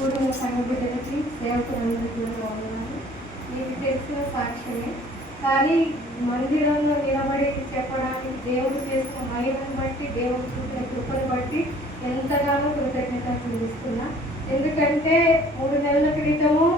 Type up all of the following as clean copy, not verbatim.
కూడిన సంఘ బిడ్డలకి సేవకులందరికీ బాగున్నారు. మీకు తెలిసిన సాక్ష్యమే, కానీ మందిరంలో నిలబడి చెప్పడానికి దేవుడు చేసిన మహిమను బట్టి, దేవుడు చూపిన కృపను బట్టి ఎంతగానో కృతజ్ఞత చూపిస్తున్నా. ఎందుకంటే 3 నెలల క్రితము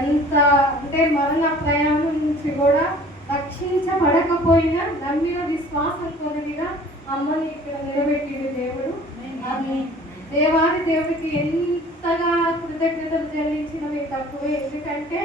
ఎంత అంటే మరణ ప్రయాణం నుంచి కూడా రక్షించబడకపోయినా నమ్మిన విశ్వాసం కొద్దిగా అమ్మని ఇక్కడ నిలబెట్టింది దేవుడు. దేవాది దేవుడికి ఎంతగా కృతజ్ఞతలు చెల్లించినవి తక్కువే. ఎందుకంటే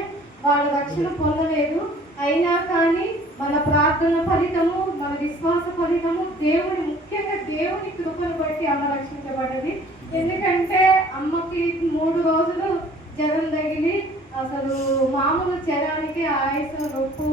వాళ్ళు రక్షణ పొందలేదు, అయినా కానీ మన ప్రార్థన ఫలితము, మన విశ్వాస ఫలితము దేవుని, ముఖ్యంగా దేవుని కృపను బట్టి అమ్మ రక్షించబడ్డది. ఎందుకంటే అమ్మకి 3 రోజులు జ్వరం తగిలి అసలు మామూలు జ్వరానికి ఆయుసు, నొప్పు,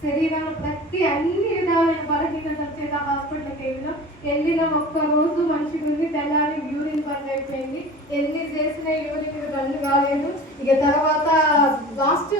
శరీరంలో ప్రతి అన్ని విధాలైన బలహీనత చేత హాస్పిటల్కి వెళ్ళిన ఒక్క రోజు మంచిగా ఉంది. తెల్లారి యూరిన్ బంద్ అయిపోయింది. ఎన్ని చేసినా యూరిన్ బంద్ కాలేదు. ఇక తర్వాత లాస్ట్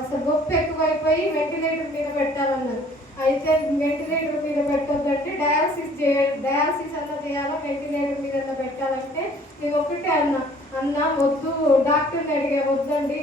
అసలు గొప్ప ఎక్కువైపోయి వెంటిలేటర్ మీద పెట్టాలన్నారు. అయితే వెంటిలేటర్ మీద పెట్టొద్దంటే డయాలసిస్ అన్న చేయాలా, వెంటిలేటర్ మీద పెట్టాలంటే నేను ఒకటే అన్నా వద్దు, డాక్టర్ని అడిగే వద్దండి,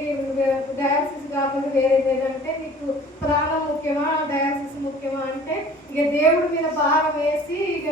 డయాలసిస్ కాకుండా వేరే లేదంటే నీకు ప్రాణం ముఖ్యమా డయాలసిస్ ముఖ్యమా అంటే ఇక దేవుడి మీద భారం వేసి ఇక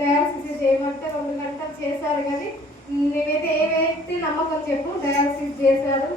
డయాలసిస్ చేయమంటే 2 గంటలు చేశారు. కానీ నేనైతే ఏవైతే నమ్మకం చెప్పు, డయాలసిస్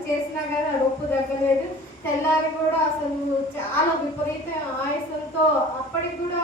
చేసినా కానీ ఆ నొప్పు తగ్గలేదు. తెల్లారి కూడా అసలు చాలా విపరీత ఆయాసంతో అప్పటికి కూడా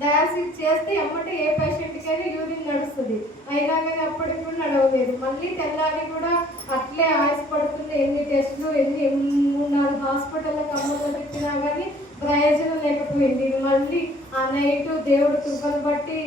డయాలసిస్ చేస్తే ఎమ్మటే ఏ పేషెంట్కైనా యూరిన్ నడుస్తుంది, అయినా కానీ అప్పటికి కూడా నడవలేదు. మళ్ళీ తెల్లారి కూడా అట్లే ఆయాసపడుతుంది. ఎన్ని టెస్టులు, ఎన్ని 3-4 హాస్పిటల్లకు అమ్మలో పెట్టినా కానీ ప్రయోజనం లేకపోయింది. మళ్ళీ ఆ నైట్ దేవుడు కృపను బట్టి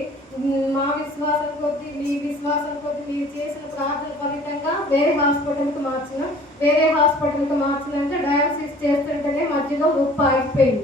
మా విశ్వాసం కొద్దీ, మీ విశ్వాసం కొద్దీ మీరు చేసిన ప్రార్థన ఫలితంగా వేరే హాస్పిటల్కి మార్చినాక డయాలసిస్ చేస్తుంటేనే మధ్యలో నొప్పి ఆగిపోయింది.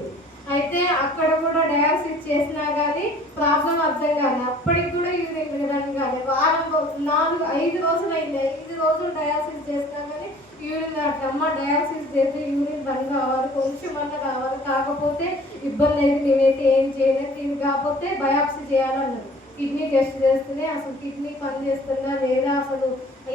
అయితే అక్కడ కూడా డయాలసిస్ చేసినా కానీ ప్రాబ్లం అర్థం కాలేదు. అప్పటికి కూడా యూరిన్ రన్ కాలేదు. వారం 4-5 రోజులు అయింది. 5 రోజులు డయాలసిస్ చేసినా కానీ యూరిన్ అమ్మ డయాలసిస్ చేస్తే యూరిన్ రన్ కావాలి, కొంచెం అన్న కావాలి, కాకపోతే ఇబ్బంది లేదు, మేమైతే ఏం చేయలేదు, దీన్ని కాకపోతే బయాప్సీ చేయాలన్నారు. కిడ్నీ టెస్ట్ చేస్తేనే అసలు కిడ్నీ పని చేస్తుందా లేదా, అసలు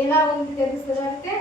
ఎలా ఉంది తెలుస్తుంది. అంటే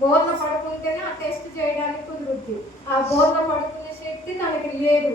బోర్ల పడుకుంటేనే ఆ టెస్ట్ చేయడానికి కుదురుద్ది. ఆ బోర్ల పడుకునే శక్తి తనకి లేదు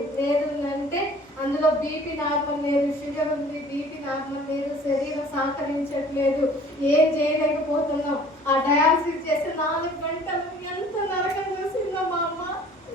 అంటే అందులో బీపీ నార్మల్ లేదు, షుగర్ ఉంది, బీపీ నార్మల్ లేదు, శరీరం సహకరించట్లేదు, ఏం చేయలేకపోతున్నాం. ఆ డయాలసిస్ చేస్తే 4 గంటలు ఎంత నరకం చూసిందో మా అమ్మ,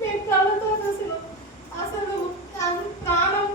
మేము కళ్ళతో చూసినాం. అసలు ప్రాణం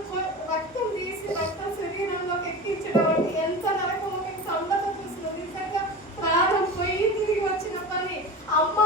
రక్తం తీసి రక్తం శరీరంలోకి ఎక్కించడం అంటే ఎంత నరకమో మేము కళ్ళతో చూసినాం. నిజంగా ప్రాణం పోయి తిరిగి వచ్చిన పని. అమ్మ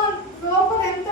లోపల ఎంత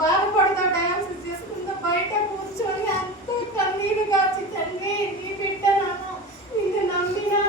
బాధపడతా డయాలసిస్ చేసుకుంటా బయట కూర్చొని అంత కన్నీరు కాచి, తండ్రి నీ బిడ్డ నిన్ను నమ్మినా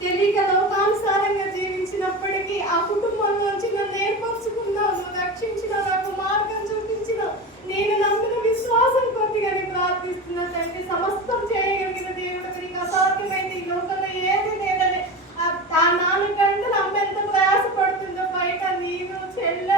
తెలియక లోకానుసారంగా జీవించినప్పటికీ ఆ కుటుంబం నుంచి నన్ను ఏర్పరచుకున్నావు, నువ్వు రక్షించినావు, నాకు మార్గం చూపించినావు, నేను నమ్మిన విశ్వాసం కొద్దిగా ప్రార్థిస్తున్నా తండ్రి. సమస్తం చేయగలిగిన దేవుడు, నీకు అసాధ్యమైంది ఈ లోకంలో ఏది లేదని ఆ 4 గంటలు అమ్మ ఎంత ప్రయాసపడుతుందో బయట. నేను చెల్ల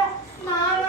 నాన్న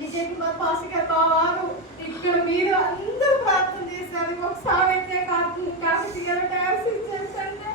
విజయ్ కుమార్ పాసిక బావారు ఇక్కడ మీరు అందరూ ప్రార్థన చేశారు. ఒకసారి అయితే కాబట్టి డయాలసిస్ చేస్తుంటే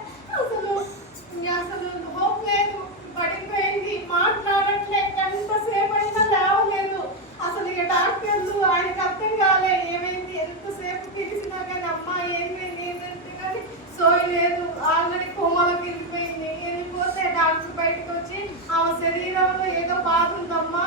అసలు హోప్ లేదు, పడిపోయింది, మాట్లాడట్లే, ఎంతసేపు అయినా లేవలేదు. అసలు ఇక డాక్టర్లు ఆయనకు అర్థం కాలే ఏమైంది, ఎంతసేపు పిలిచినా కానీ అమ్మ ఏమైంది ఏంటంటే కానీ సోయి లేదు, ఆల్రెడీ కోమాలోకి వెళ్ళిపోతే డాక్టర్ బయటకు వచ్చి ఆమె శరీరంలో ఏదో బాధ ఉందమ్మా,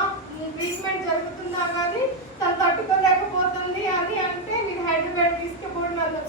ట్రీట్మెంట్ జరుగుతున్నా కానీ తను తట్టుకోలేకపోతుంది అని అంటే మీరు హైదరాబాద్ తీసుకుపోయినారు.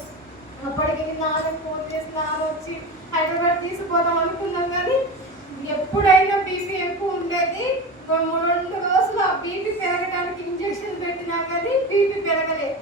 అప్పటికి నాన్నకి ఫోన్ చేసి నాన్న వచ్చి హైదరాబాద్ తీసుకుపోదాం అనుకున్నాం. కానీ ఎప్పుడైనా బీపీ ఎక్కువ ఉండేది. 2 రోజులు ఆ బీపీ పెరగడానికి ఇంజక్షన్ పెట్టినా కానీ బీపీ పెరగలేదు.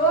లో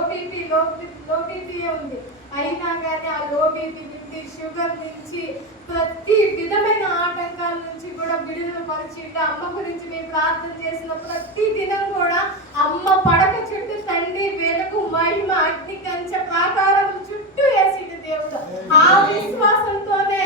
బీపీయే ఉంది. అయినా కానీ ఆ లో బీపీ నుంచి, షుగర్ నుంచి, ప్రతి విధమైన ఆటంకాల నుంచి కూడా విడుదల పరిచింది. అమ్మ గురించి మేము ప్రార్థన చేసిన ప్రతి దినం కూడా అమ్మ పడక చుట్టూ తండ్రి వెలుగు మహిమ అగ్ని కంచె ప్రాకారం చుట్టూ వేసింది దేవుడు. ఆ విశ్వాసంతోనే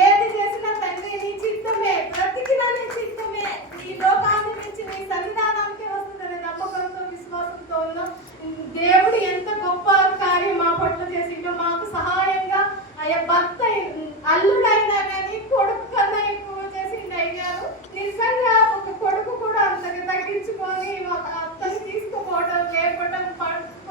ఏది చేసినా తండ్రి నీ చిత్తమే, బ్రతికినా నీ చిత్తమే, నీ లోకాన్ని నుంచి నీ సన్నిధానానికి వస్తుందని నమ్మకంతో విశ్వాసంతో ఉన్నాం. దేవుడు ఎంత గొప్ప కార్యం మా పట్ల చేసిందో, మాకు సహాయంగా భర్త అల్లుడైనా కానీ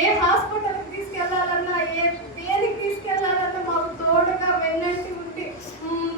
ఏ హాస్పిటల్కి తీసుకెళ్లాలన్నా, ఏ దేనికి తీసుకెళ్లాలన్నా మాకు తోడుగా వెన్నంటి ఉండి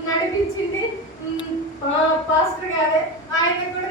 నడిపించింది పాస్టర్ గారే. ఆయన కూడా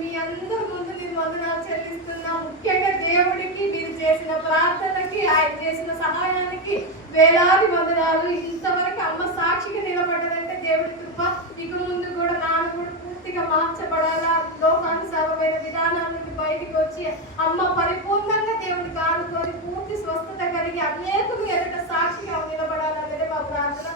మీ అందరి ముందు నేను వందనాలు చెల్లిస్తున్నా. ముఖ్యంగా దేవుడికి మీరు చేసిన ప్రార్థనకి, ఆయన చేసిన సహాయానికి వేలాది వందనాలు. ఇంతవరకు అమ్మ సాక్షిగా నిలబడ్డదంటే దేవుడి కృప. ఇక ముందు కూడా నాన్న కూడా పూర్తిగా మార్చబడాలా, లోకానుసారమైన విధానాల నుండి బయటికి వచ్చి అమ్మ పరిపూర్ణంగా దేవుడికి ఆనుకొని పూర్తి స్వస్థత కలిగి అనేకులు ఎదుట సాక్షిగా నిలబడాలనేది మా ప్రార్థన.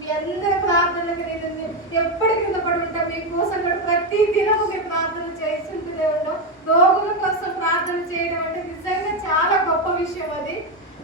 మీ అందరి ప్రార్థనకు నేను ఎప్పటి కింద పడి ఉంటా. మీకోసం కూడా ప్రతి దినము మేము ప్రార్థన చేస్తుంటూనే ఉన్నాం. రోగుల కోసం ప్రార్థన చేయడం అంటే నిజంగా చాలా గొప్ప విషయం. అది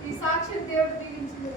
ఈ సాక్షి దేవుడు దీవించింది.